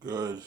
Good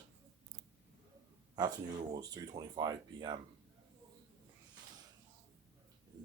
afternoon. It was 3:25 p.m.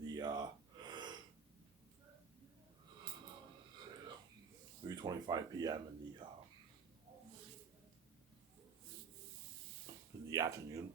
The 3:25 p.m. In the afternoon.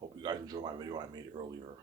Hope you guys enjoy my video I made earlier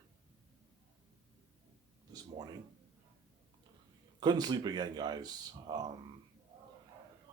this morning. Couldn't sleep again, guys.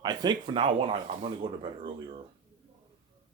I think from now on I'm gonna go to bed earlier.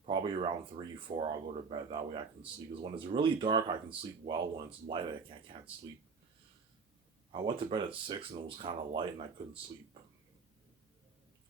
Probably around 3, 4. I'll go to bed. That way I can sleep. Because when it's really dark, I can sleep well. When it's light, I can't sleep. I went to bed at 6 and it was kind of light and I couldn't sleep.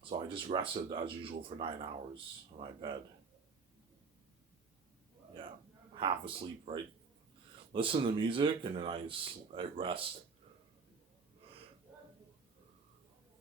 So I just rested as usual for 9 hours on my bed. Yeah, half asleep, right? Listen to music and then I rest.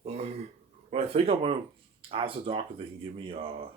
But I think I'm gonna ask the doctor if they can give me a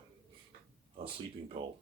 sleeping pill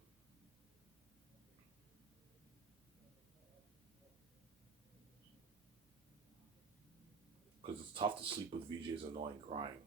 because it's tough to sleep with VJ's annoying crying.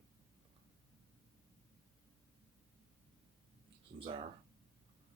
Samzara.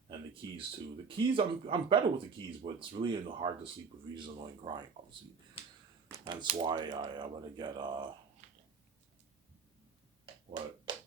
And the keys too. The keys, I'm better with the keys, but it's really hard to sleep with VJ's annoying crying. Obviously, that's why I'm gonna get what.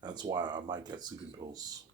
That's why I might get sleeping pills.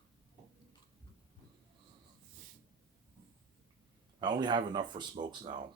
I only have enough for smokes now,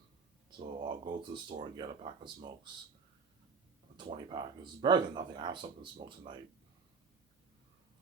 so I'll go to the store and get a pack of smokes, a 20 pack. It's better than nothing. I have something to smoke tonight.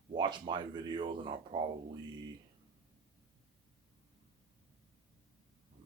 Watch my video, then I'll probably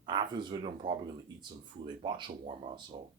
after this video I'm probably gonna eat some food. They bought shawarma, so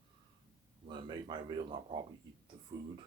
I'm gonna make my video and I'll probably eat the food.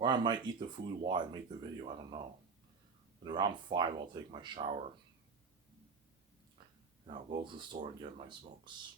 Or I might eat the food while I make the video, I don't know. But around 5 I'll take my shower. And I'll go to the store and get my smokes.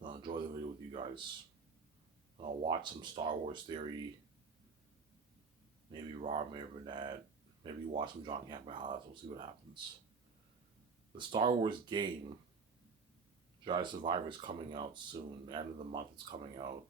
And I'll enjoy the video with you guys. And I'll watch some Star Wars Theory. Maybe Rob Mayer Burnett. Maybe watch some John Campbell House. We'll see what happens. The Star Wars game, Jedi Survivor, is coming out soon. End of the month it's coming out.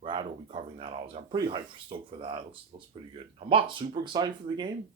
Brad will be covering that obviously. I'm pretty stoked for that. Looks pretty good. I'm not super excited for the game.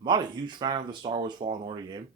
I'm not a huge fan of the Star Wars Fallen Order game.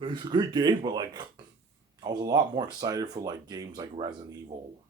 It's a good game, but like I was a lot more excited for like games like Resident Evil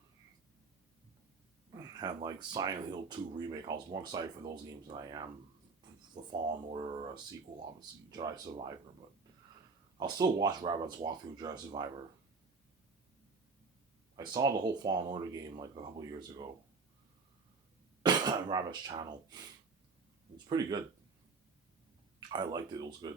and like Silent Hill 2 remake. I was more excited for those games than I am the Fallen Order sequel, obviously Jedi Survivor. But I'll still watch Rabbit's walkthrough Jedi Survivor. I saw the whole Fallen Order game like a couple years ago on Rabbit's channel. It was pretty good. I liked it. It was good.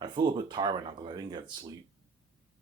I feel a bit tired right now because I didn't get sleep.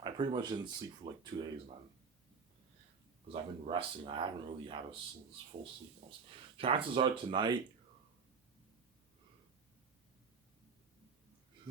I pretty much didn't sleep for like 2 days, man. Because I've been resting. I haven't really had a full sleep. Chances are tonight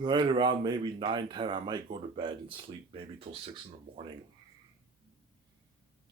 around maybe 9, 10, I might go to bed and sleep maybe till 6 in the morning.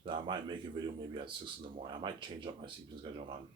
Then I might make a video maybe at 6 in the morning. I might change up my sleeping schedule, man.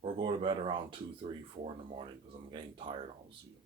Or go to bed around 2, 3, 4 in the morning because I'm getting tired, obviously.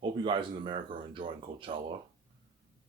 Hope you guys in America are enjoying Coachella.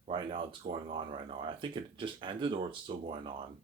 Right now, it's going on right now. I think it just ended or it's still going on.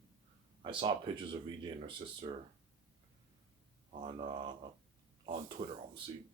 I saw pictures of VJ and her sister on Twitter, obviously.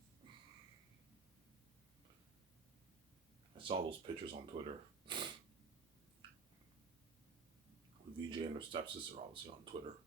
I saw those pictures on Twitter. With VJ and her stepsister, obviously, on Twitter.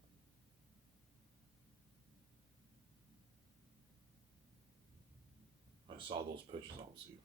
I saw those pictures, obviously.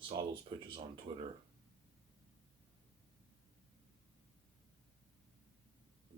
Saw those pictures on Twitter.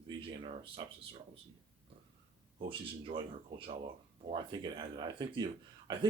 VJ and her stepsister, obviously. Hope she's enjoying her Coachella. or I think it ended. I think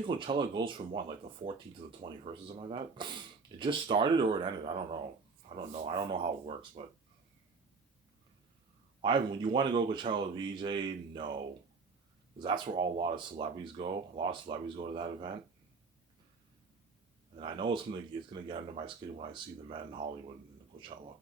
Coachella goes from what, like the 14th to the 21st or something like that. It just started or it ended. I don't know. I don't know how it works, but when you want to go Coachella VJ, no, because that's where a lot of celebrities go. A lot of celebrities go to that event, and I know it's gonna get under my skin when I see the men in Hollywood in the Coachella.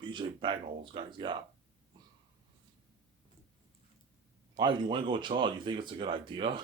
BJ bang all those guys, yeah. Why, if you want to go Coachella, you think it's a good idea?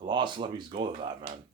A lot of celebrities go to that, man.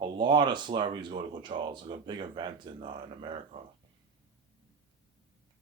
A lot of celebrities go to Coachella. It's like a big event in America.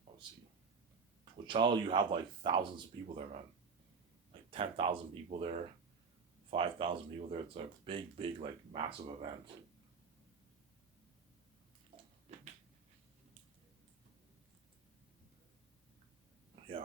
Let's see. Coachella, you have like thousands of people there, man. Like 10,000 people there, 5,000 people there. It's a big, big, like massive event. Yeah.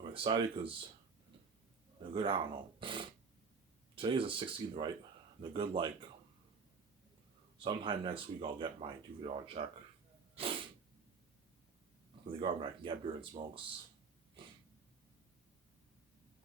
I'm excited because they're good, I don't know. Today is the 16th, right? They're good, like, sometime next week I'll get my $2 check from the government. I can get beer and smokes.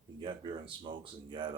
And get beer and smokes and get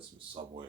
some Subway.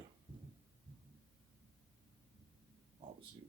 Obviously.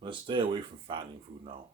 I'm gonna stay away from fattening food now.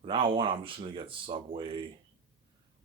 From now on, I'm just gonna get Subway.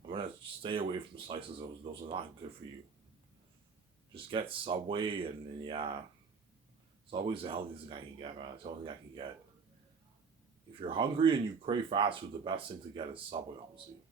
I'm gonna stay away from slices. Those are not good for you. Just get Subway and yeah, Subway's the healthiest thing I can get, man. It's the only thing I can get. If you're hungry and you crave fast food, the best thing to get is Subway, obviously.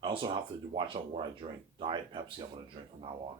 I also have to watch out what I drink. Diet Pepsi, I'm gonna drink from now on.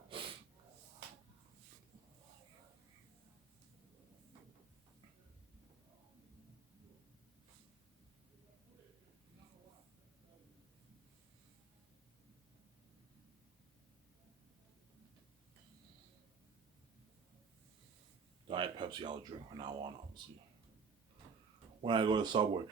Diet Pepsi, I'll drink from now on, obviously. When I go to Subway.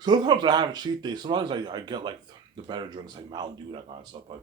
Sometimes I have a cheat day. Sometimes I get like the better drinks like Mountain Dew, that kind of stuff. But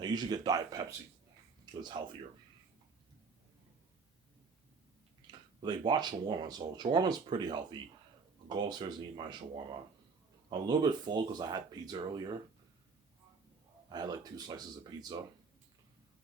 I usually get Diet Pepsi because it's healthier. But they bought shawarma, so shawarma's pretty healthy. I'll go upstairs and eat my shawarma. I'm a little bit full because I had pizza earlier. I had like two slices of pizza.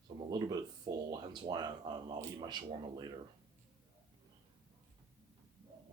So I'm a little bit full, hence why I'll eat my shawarma later.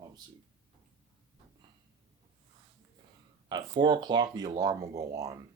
Obviously. At 4 o'clock, the alarm will go on.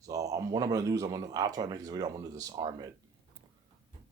So what I'm gonna do is after I make this video, I'm gonna disarm it.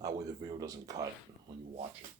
That way the video doesn't cut when you watch it.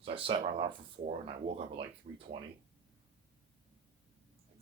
So I set my alarm for 4 and I woke up at like 3:20.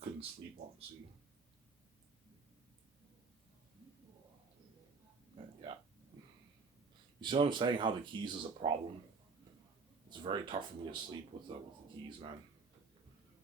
Couldn't sleep, obviously. And yeah. You see what I'm saying? How the keys is a problem. It's very tough for me to sleep with the keys, man.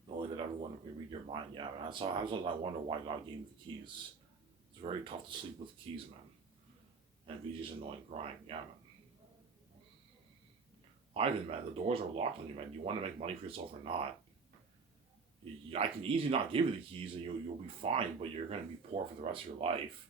Knowing that everyone can read your mind, yeah, man. That's what I wonder why God gave me the keys. It's very tough to sleep with keys, man. And VJ's annoying crying, yeah, man. Ivan, man, the doors are locked on you, man. You want to make money for yourself or not? I can easily not give you the keys and you'll be fine, but you're going to be poor for the rest of your life.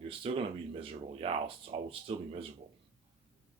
You're still going to be miserable. Yeah, I will still be miserable.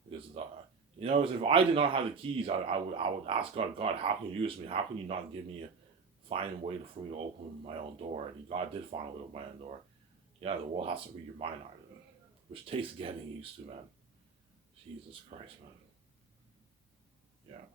Because, if I did not have the keys, I would ask God, how can you use me? How can you not give me find a way for me to open my own door? And God did find a way to open my own door. Yeah, the world has to read your mind, Ivan. Which takes getting used to, man. Jesus Christ, man. Yeah.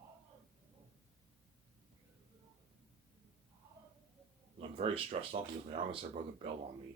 I'm very stressed out because my younger brother bailed on me.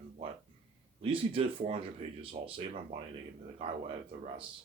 And what? At least he did 400 pages, so I'll save my money. The guy will edit the rest.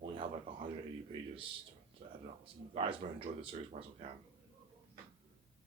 Only have like 180 pages to edit up. So you guys better enjoy the series as much as I can.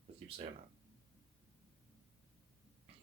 I keep saying that.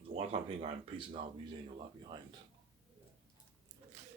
The one time thing I'm pacing out VJ and you're left behind.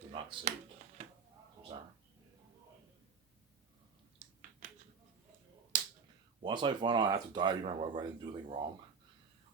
You're not saved. I'm sorry. Once I find out I have to die, even if I didn't do anything wrong,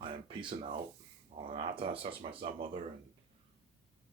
I am peacing out. I have to assess my stepmother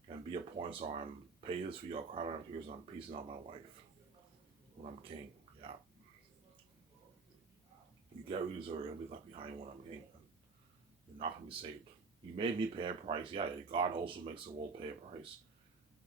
and be a porn star and pay this for your crime after years and I'm peacing out my wife. When I'm king, yeah. You get what you deserve, you're gonna be left behind when I'm king. You're not gonna be saved. You made me pay a price, yeah. God also makes the world pay a price.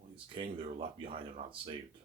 When he's king, they're left behind, they're not saved.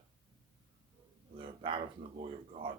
And they're abandoned from the glory of God.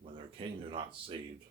When they're king, they're not saved.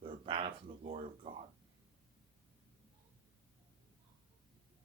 They're abandoned from the glory of God.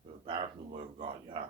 They're abandoned from the glory of God, yeah.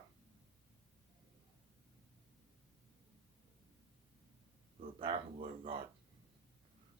They're abandoned from the glory of God.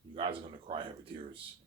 You guys are going to cry heavy tears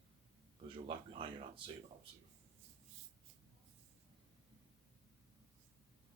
because you're left behind, you're not saved, obviously.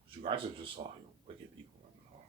Because you guys are just wicked people. Oh,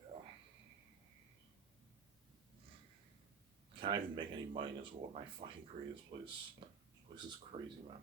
yeah. Can't even make any money in this world, and I fucking created this place. This place is crazy, man.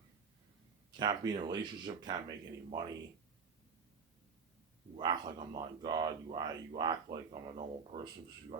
Can't be in a relationship, can't make any money. You act like I'm not God. You act like I'm a normal person. You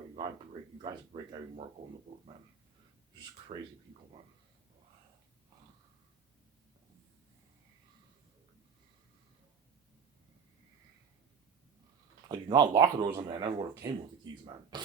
guys break every miracle in the book, man. You're just crazy people, man. Like, you not lock the doors on me, I never would have came with the keys, man.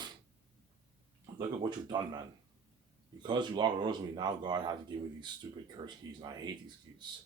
Look at what you've done, man. Because you lock the doors on me, now God had to give me these stupid cursed keys, and I hate these keys.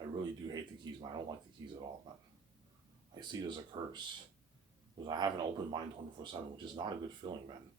I really do hate the keys, man. I don't like the keys at all, man. I see it as a curse. Because I have an open mind 24/7, which is not a good feeling, man.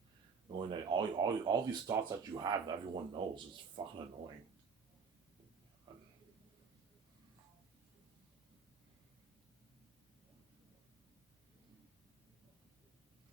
Knowing that all these thoughts that you have that everyone knows, it's fucking annoying.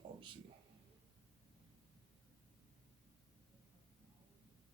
Obviously.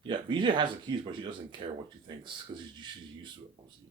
Yeah, VJ has the keys, but she doesn't care what she thinks because she's used to it, obviously.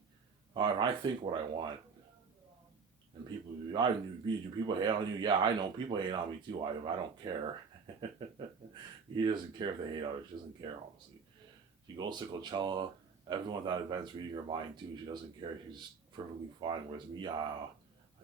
I think what I want. And people, do people hate on you? Yeah, I know people hate on me too. I don't care. He doesn't care if they hate on her. She doesn't care, honestly. She goes to Coachella. Everyone at that event's reading her mind too. She doesn't care. She's perfectly fine. Whereas me, I'd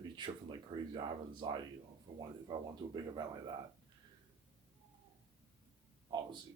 be tripping like crazy. I have anxiety, if I want to do a big event like that. Obviously,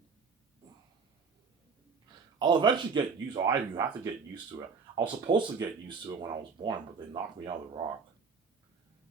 I'll eventually get used. You have to get used to it. I was supposed to get used to it when I was born, but they knocked me out of the rock.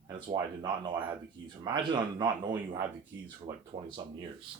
And that's why I did not know I had the keys. Imagine on not knowing you had the keys for like 20 some years.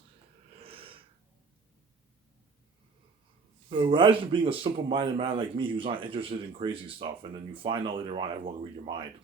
Imagine being a simple minded man like me who's not interested in crazy stuff, and then you find out later on everyone can read your mind.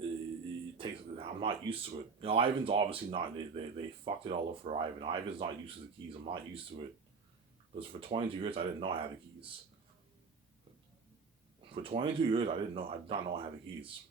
It takes. I'm not used to it. Ivan's obviously not. They fucked it all up for Ivan. Ivan's not used to the keys. I'm not used to it. Because for 22 years I didn't know I had the keys. For 22 years I did not know I had the keys.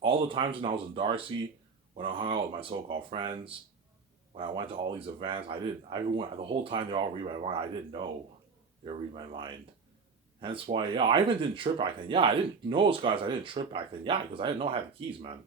All the times when I was in Darcy, when I hung out with my so-called friends, when I went to all these events, I didn't. The whole time they all read my mind. I didn't know they read my mind. Hence why, yeah, I even didn't trip back then. Yeah, I didn't know those guys. I didn't trip back then. Yeah, because I didn't know I had the keys, man.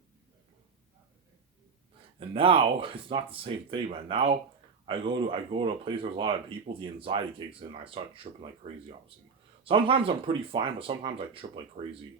And now it's not the same thing, man. Now I go to a place where there's a lot of people. The anxiety kicks in. And I start tripping like crazy. Obviously, sometimes I'm pretty fine, but sometimes I trip like crazy.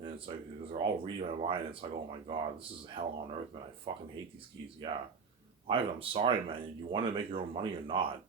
And it's like because they're all reading my mind. It's like, oh my god, this is hell on earth, man. I fucking hate these keys. Yeah, Ivan, I'm sorry, man. You want to make your own money or not?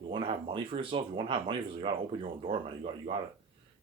You want to have money for yourself. You want to have money for yourself. You gotta open your own door, man. You gotta.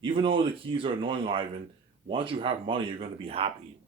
Even though the keys are annoying, Ivan, once you have money, you're gonna be happy.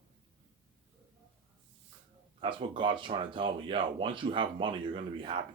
That's what God's trying to tell me. Yeah, once you have money, you're gonna be happy.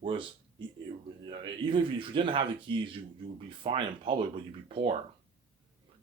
Whereas, even if you didn't have the keys, you would be fine in public, but you'd be poor,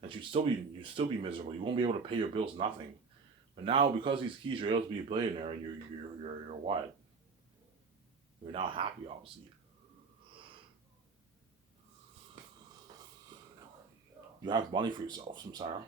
and you'd still be miserable. You won't be able to pay your bills, nothing. But now, because these keys, you're able to be a billionaire, and you're what? You're now happy, obviously. You have money for yourself, Samsara.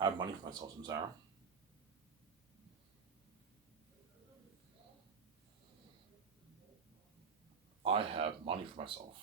I have money for myself, Samsara. I have money for myself.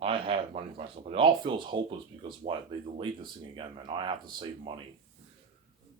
I have money for myself, but it all feels hopeless because what? They delayed this thing again, man. I have to save money.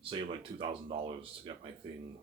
Save like $2,000 to get my thing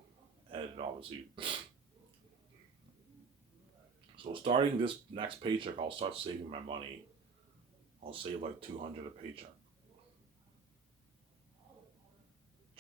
edited, obviously. So starting this next paycheck, I'll start saving my money. I'll save like $200 a paycheck.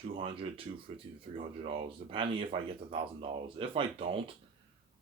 200, 250 to $300, depending if I get the $1,000. If I don't,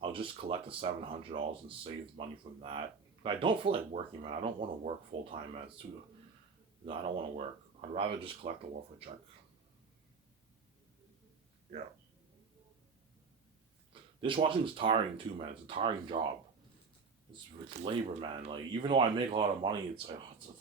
I'll just collect the $700 and save money from that. But I don't feel like working, man. I don't want to work full time, man. It's too. No, I don't want to work. I'd rather just collect the welfare check. Yeah. Dishwashing is tiring too, man. It's a tiring job. It's labor, man. Like, even though I make a lot of money, it's a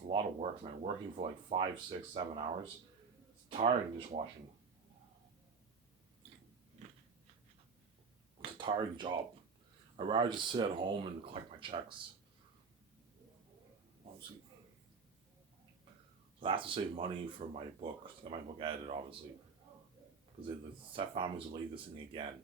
lot of work, man. Working for like 5, 6, 7 hours. It's tiring dishwashing. It's a tiring job. I'd rather just sit at home and collect my checks. Obviously. So I have to save money for my book, to get my book edited, obviously. Because the Step Families will lead this thing again.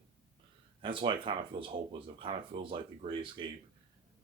And that's why it kind of feels hopeless. It kind of feels like the Great Escape,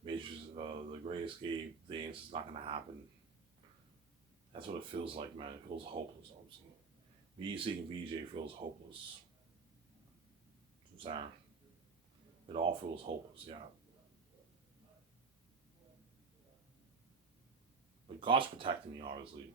the Great Escape dance is not going to happen. That's what it feels like, man. It feels hopeless, obviously. Me seeing VJ feels hopeless. I'm sorry. It all feels hopeless, yeah. But God's protecting me, obviously.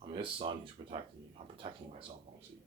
I'm His son. He's protecting me. I'm protecting myself, obviously.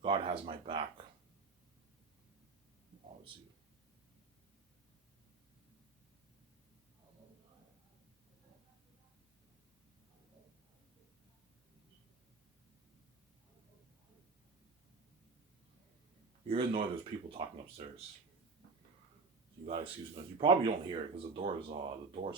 God has my back, obviously. You're annoyed there's people talking upstairs. You gotta excuse me. You probably don't hear it because the door's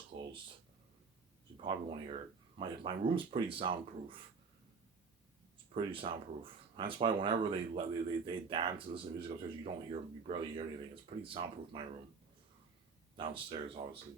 closed. So you probably won't hear it. My room's pretty soundproof. It's pretty soundproof. That's why whenever they dance and listen to music upstairs, you don't hear, you barely hear anything. It's pretty soundproof, my room. Downstairs, obviously.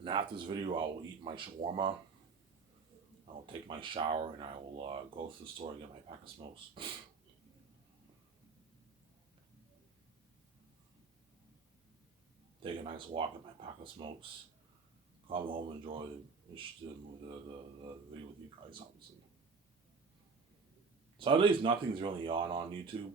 And after this video, I will eat my shawarma. I will take my shower and I will go to the store and get my pack of smokes. Take a nice walk at my pack of smokes. Come home and enjoy the video with you guys, obviously. Sundays, nothing's really on YouTube.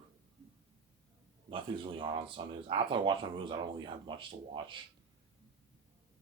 Nothing's really on Sundays. After I watch my videos, I don't really have much to watch.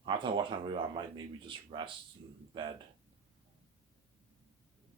After I watch my video, I might maybe just rest in bed.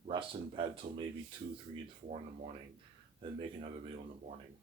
Rest in bed till maybe 2, 3, 4 in the morning. Then make another video in the morning.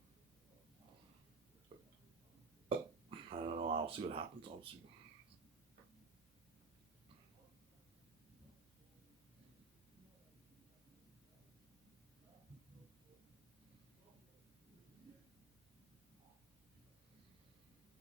I don't know. I'll see what happens, obviously.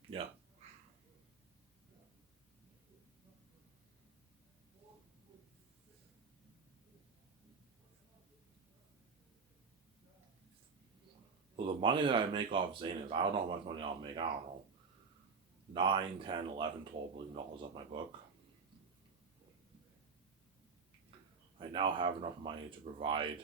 Yeah. So the money that I make off Zane is, I don't know how much money I'll make. I don't know. 9, 10, 11, $12 billion off my book. I now have enough money to provide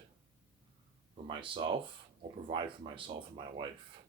for myself, or provide for myself and my wife.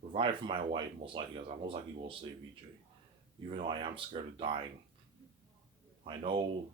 Provide for my wife, most likely, because I most likely will save VJ. Even though I am scared of dying. I know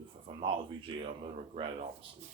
if I'm not with VJ, I'm going to regret it, obviously.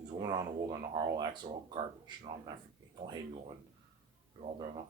These women around the world on the RLX are all garbage. They're not meant for me. Don't hate me, women.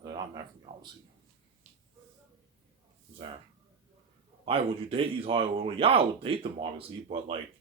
They're not meant for me, obviously. Alright, would you date these Hollywood women? Yeah, I would date them, obviously, but like,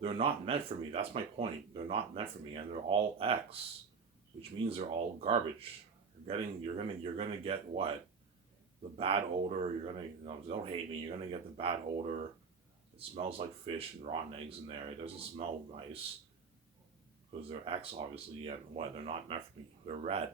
they're not meant for me. That's my point. They're not meant for me, and they're all X, which means they're all garbage. You're gonna get what? The bad odor. Don't hate me. You're gonna get the bad odor. It smells like fish and rotten eggs in there. It doesn't smell nice because they're X, obviously, and what? They're not meant for me. They're red.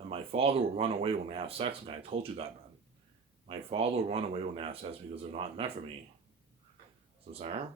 And my father will run away when they have sex with me. I told you that, man. My father will run away when they have sex because they're not meant for me. So, Sarah?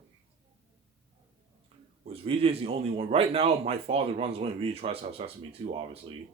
Whereas VJ's the only one. Right now, my father runs away and VJ tries to have sex with me too, obviously.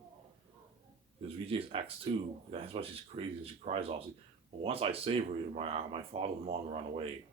Because VJ's X too. That's why she's crazy and she cries, obviously. But once I save her, my father will no longer run away.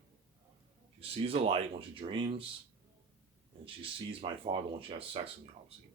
She sees the light when she dreams, and she sees my father when she has sex with me, obviously.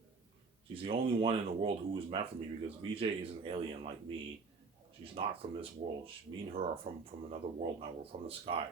She's the only one in the world who is meant for me because VJ is an alien like me. She's not from this world. Me and her are from another world now. We're from the sky.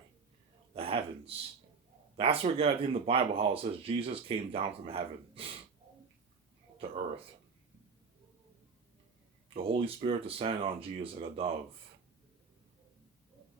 The heavens. That's where God in the Bible how it says Jesus came down from heaven. to earth. The Holy Spirit descended on Jesus like a dove.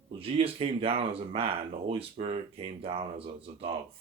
Well, Jesus came down as a man. The Holy Spirit came down as a dove.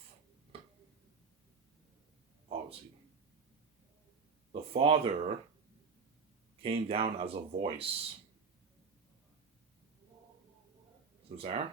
Obviously. The Father came down as a voice. Is there?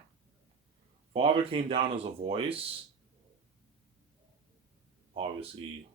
Father came down as a voice. Obviously,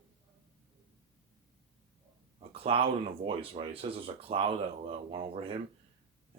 a cloud and a voice, right? It says there's a cloud that went over him,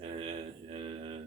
and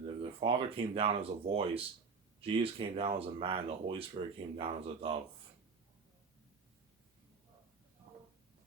the Father came down as a voice. Jesus came down as a man. The Holy Spirit came down as a dove.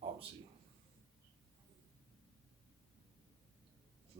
Obviously.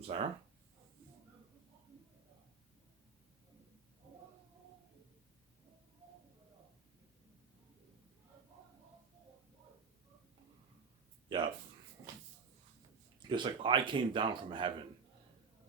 Sarah? Yeah. Just like I came down from heaven.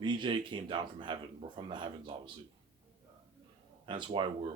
VJ came down from heaven. We're from the heavens, obviously. That's why we're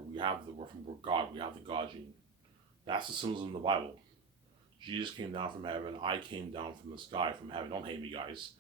God. We have the God gene. That's the symbolism in the Bible. Jesus came down from heaven. I came down from the sky, from heaven. Don't hate me, guys.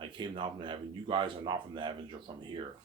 I came down from heaven. You guys are not from the heavens. You're from here.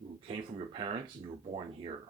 You came from your parents and you were born here.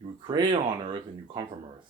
You were created on earth and you come from earth.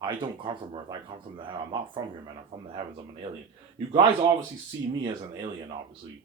I don't come from earth. I come from the heaven. I'm not from here, man. I'm from the heavens. I'm an alien. You guys obviously see me as an alien, obviously.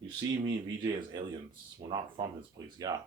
You see me and VJ as aliens. We're not from this place. Yeah.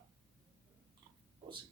Pussy.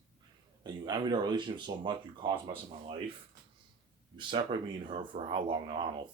And you envy our relationship so much you cause mess in my life. You separate me and her for how long now? I don't know,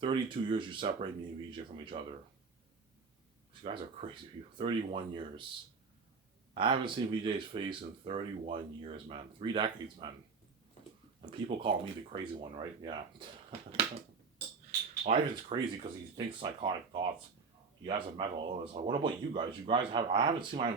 32 years you separate me and VJ from each other. You guys are crazy. 31 years. I haven't seen VJ's face in 31 years, man. 3 decades, man. And people call me the crazy one, right? Yeah. Ivan's crazy because he thinks psychotic thoughts. He has a mental illness. Like, what about you guys? You guys have... I haven't seen my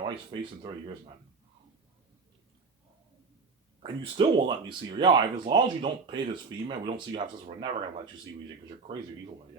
wife's face in 30 years, man. And you still won't let me see her. Yeah, Ivan, as long as you don't pay this fee, man, we don't see you have this. We're never going to let you see VJ because you're crazy evil, man.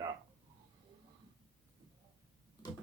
Yeah.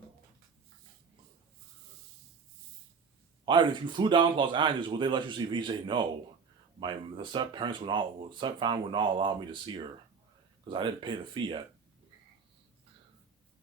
Ivan, if you flew down to Los Angeles, would they let you see VJ? No. The step family would not allow me to see her because I didn't pay the fee yet.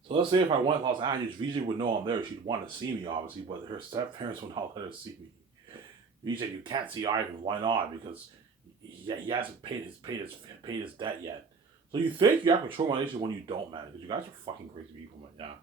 So let's say if I went to Los Angeles, VJ would know I'm there. She'd want to see me, obviously, but her step parents would not let her see me. VJ, you can't see Ivan. Why not? Because he hasn't paid his debt yet. So you think you have control of my relationship when you don't, man? Because you guys are fucking crazy people, man. Yeah.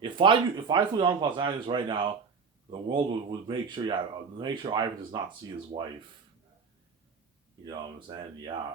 If I flew down to Los Angeles right now, the world would make sure Ivan does not see his wife. You know what I'm saying? Yeah.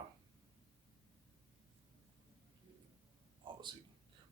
Obviously.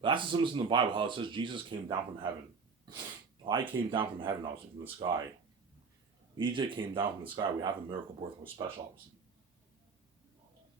But that's the symbolism in the Bible, how it says Jesus came down from heaven. I came down from heaven, obviously, from the sky. EJ came down from the sky. We have a miracle birth. We're special, obviously.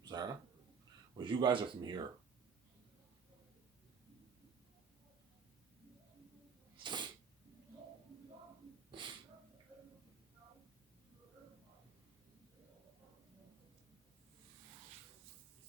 Sarah? But you guys are from here.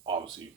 Obviously.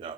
Yeah.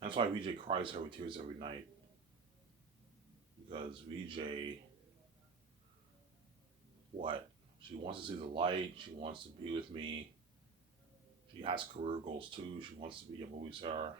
That's why VJ cries her with tears every night. Because VJ, what? She wants to see the light. She wants to be with me. She has career goals too. She wants to be a movie star.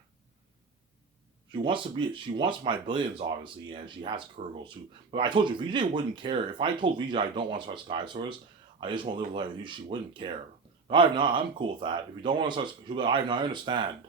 She wants my billions, obviously, and she has career goals too. But I told you, VJ wouldn't care. If I told VJ I don't want to start Sky Source, I just want to live life with you, she wouldn't care. I'm cool with that. If you don't want to start, she'll be like, I understand.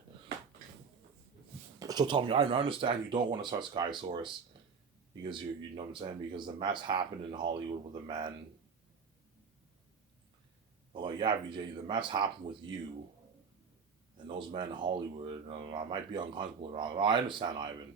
She'll tell me, I understand you don't want to start Sky Source. Because you know what I'm saying? Because the mess happened in Hollywood with the men. I'm like, yeah, VJ, the mess happened with you. And those men in Hollywood, I might be uncomfortable around. I understand, Ivan.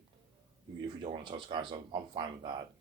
If you don't want to touch guys, I'm fine with that.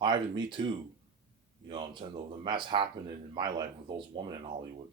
Ivan, me too. You know what I'm saying? The mess happened in my life with those women in Hollywood.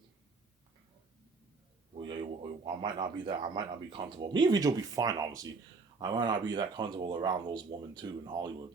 I might not be that. I might not be comfortable. Me and VJ will be fine, obviously. I might not be that comfortable around those women too in Hollywood.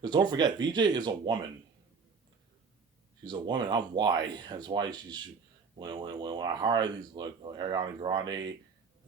Because don't forget, VJ is a woman. She's a woman. I'm Y. That's why she's. When I hire these like Ariana Grande,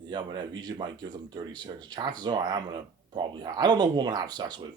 yeah, but that VJ might give them dirty sex. Chances are I am gonna probably have. I don't know who I'm gonna have sex with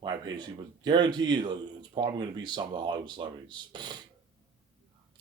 when I pay you, but guaranteed it's probably gonna be some of the Hollywood celebrities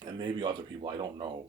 and maybe other people. I don't know.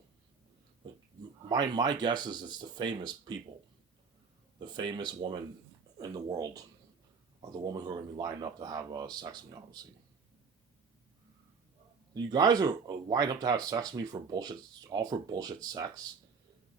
But my guess is it's the famous people, the famous woman in the world, are the women who are gonna be lined up to have sex with me. Obviously, you guys are lined up to have sex with me for bullshit, all for bullshit sex.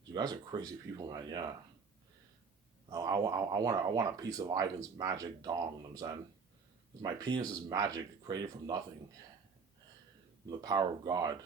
You guys are crazy people, man. Yeah. I want a piece of Ivan's magic dong. You know what I'm saying? Because my penis is magic, created from nothing, from the power of God.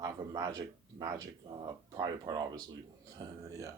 I have a magic private part, obviously. Yeah,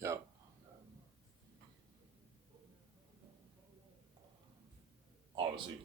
yeah, obviously.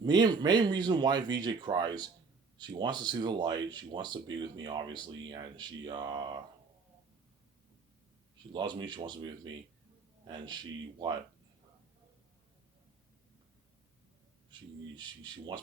Main reason why VJ cries, she wants to see the light. She wants to be with me, obviously, and she loves me. She wants to be with me, and she wants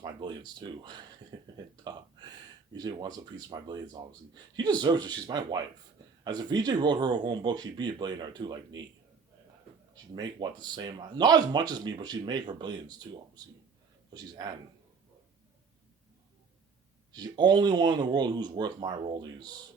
my billions too. Duh. VJ wants a piece of my billions, obviously. She deserves it. She's my wife. As if VJ wrote her own book, she'd be a billionaire too, like me. She'd make what the same, not as much as me, but she'd make her billions too, obviously. But she's Anne. She's the only one in the world who's worth my royalties.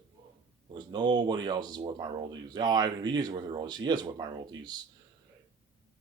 There's nobody else is worth my royalties. Yeah, I mean, VJ's worth her royalties. She is worth my royalties.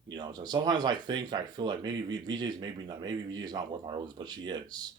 You know, so sometimes I feel like maybe VJ's maybe VJ's not worth my royalties, but she is.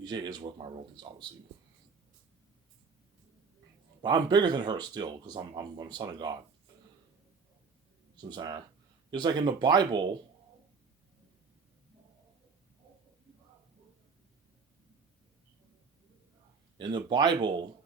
VJ is worth my royalties, obviously. But I'm bigger than her still because I'm son of God. So I'm saying, it's like in the Bible. In the Bible,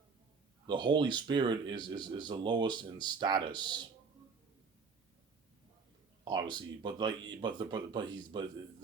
the Holy Spirit is the lowest in status, obviously. But like, but the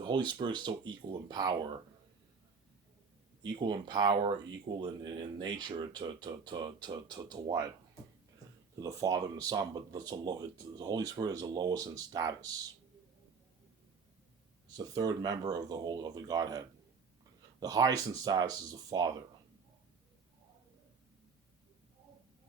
Holy Spirit is still equal in nature to what, to the Father and the Son. But the Holy Spirit is the lowest in status. It's the third member of the Godhead. The highest in status is the Father,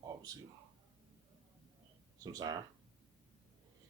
obviously. So I'm saying,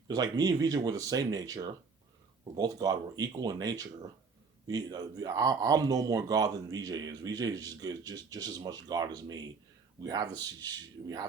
it's like me and Vijay were the same nature. We're both God. We're equal in nature. I'm no more God than VJ is. VJ is just good, just as much God as me. We have the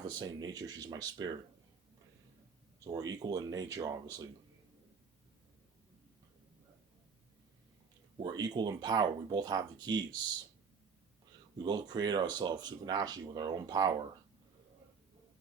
same nature. She's my spirit, so we're equal in nature. Obviously, we're equal in power. We both have the keys. We both create ourselves supernaturally with our own power.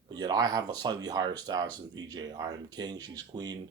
But yet, I have a slightly higher status than VJ. I am king. She's queen.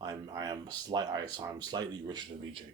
I'm slightly richer than VJ.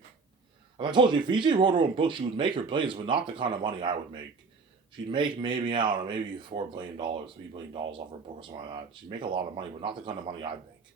As I told you, if VJ wrote her own book, she would make her billions, but not the kind of money I would make. She'd make maybe, I don't know, maybe $4 billion, $3 billion off her book or something like that. She'd make a lot of money, but not the kind of money I'd make.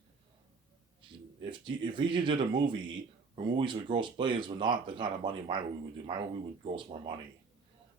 If VJ did a movie, her movies would gross billions, but not the kind of money my movie would do. My movie would gross more money.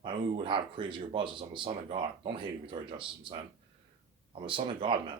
My movie would have crazier buzzes. I'm a son of God. Don't hate me, Victoria Justice, son. I'm a son of God, man.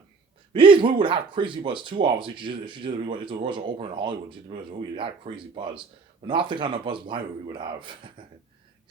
These movie would have crazy buzz too. Obviously, if she did if the doors were open in Hollywood, she did a movie. It'd have crazy buzz, but not the kind of buzz my movie would have.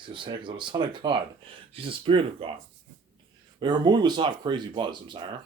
You saying because I'm a son of God. She's the spirit of God. But her movie would still have crazy buzz. I'm saying.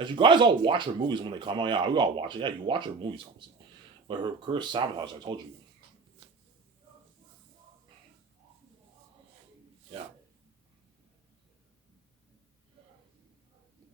As you guys all watch her movies when they come out, yeah, we all watch it. Yeah, you watch her movies, obviously. But her career sabotage, I told you. Yeah,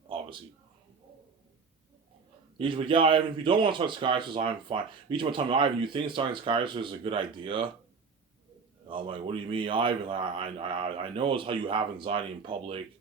obviously. Each but yeah, Ivan, if you don't want to start skyscrapers, I'm fine. Each would tell me, Ivan, you think starting skyscrapers is a good idea? I'm like, what do you mean, Ivan? I know it's how you have anxiety in public.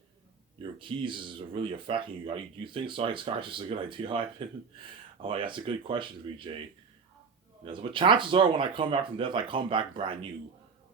Your keys is really affecting you. Do you think starting skyscrapers is a good idea, Ivan? I'm like, that's a good question, VJ. But chances are, when I come back from death, I come back brand new.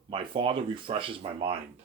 My father refreshes my mind.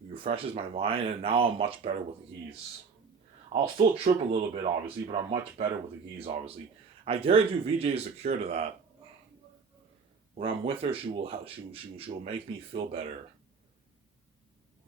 He refreshes my mind, and now I'm much better with the keys. I'll still trip a little bit, obviously, but I'm much better with the keys, obviously. I guarantee VJ is secure to that. When I'm with her, she will help. She will make me feel better.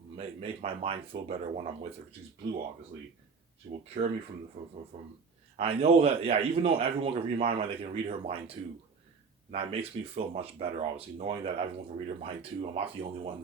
Make my mind feel better when I'm with her. She's blue, obviously. She will cure me from. I know that, yeah. Even though everyone can read my mind, they can read her mind too, and that makes me feel much better. Obviously, knowing that everyone can read her mind too. I'm not the only one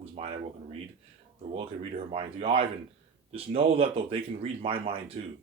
whose mind everyone can read. The world can read her mind too. Ivan, just know that though they can read my mind too.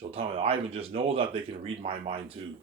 So tell me, Ivan, just know that they can read my mind too.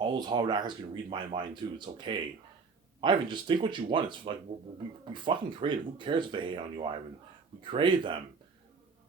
All those Hollywood actors can read my mind too. It's okay. Ivan, just think what you want. It's like we fucking created. Who cares if they hate on you, Ivan? We created them.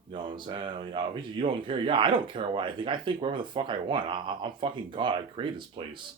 You know what I'm saying? You don't care. Yeah, I don't care what I think. I think whatever the fuck I want. I'm fucking God. I created this place.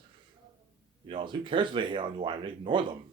You know, so who cares if they hate on you, Ivan? Ignore them.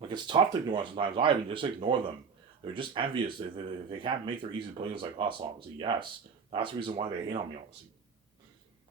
Like, it's tough to ignore sometimes, Ivan. Just ignore them. They're just envious. They can't make their easy billions like us, obviously. Yes. That's the reason why they hate on me, obviously.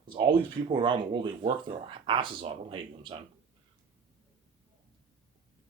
Because all these people around the world, they work their asses off. Don't hate them, son.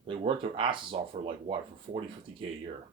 They work their asses off for, like, what? For 40, 50K a year.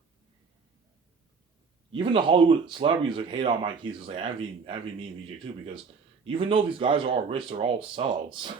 Even the Hollywood celebrities like hate on my keys because they envy me and VJ too, because even though these guys are all rich, they're all sellouts.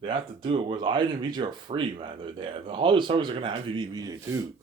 They have to do it, whereas I and VJ are free, man. They're there. The Hollywood celebrities are gonna envy me and VJ too.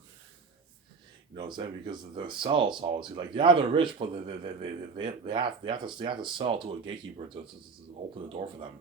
You know what I'm saying? Because they're sellouts, obviously. Like, yeah, they're rich, but they have to sell to a gatekeeper to open the door for them.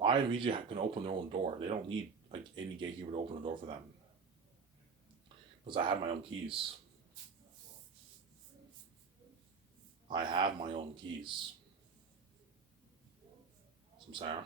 I and VJ can open their own door. They don't need like any gatekeeper to open the door for them. Because I have my own keys. I have my own keys. I'm saying?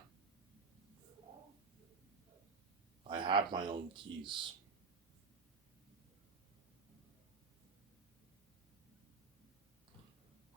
I have my own keys.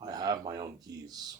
I have my own keys.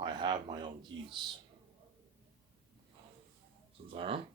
I have my own keys. I'm saying?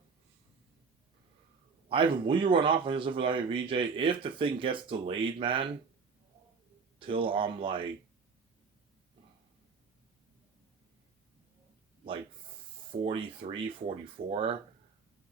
Ivan, will you run off on this for like VJ? If the thing gets delayed, man, till I'm like 43, 44,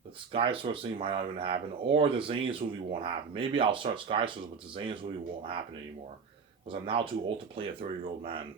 the Sky Source thing might not even happen, or the Zane's movie won't happen. Maybe I'll start Sky Source, but the Zane's movie won't happen anymore. Because I'm now too old to play a 30-year-old man.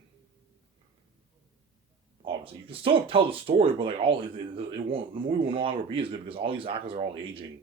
Obviously, you can still tell the story, but like it won't. The movie will no longer be as good because all these actors are all aging.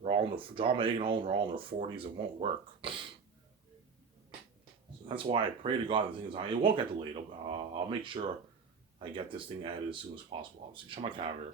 They're all in the John Megan, all of them are all in their 40s. It won't work. So that's why I pray to God that thing is on. It won't get delayed. I'll make sure I get this thing added as soon as possible. Obviously, shut my camera.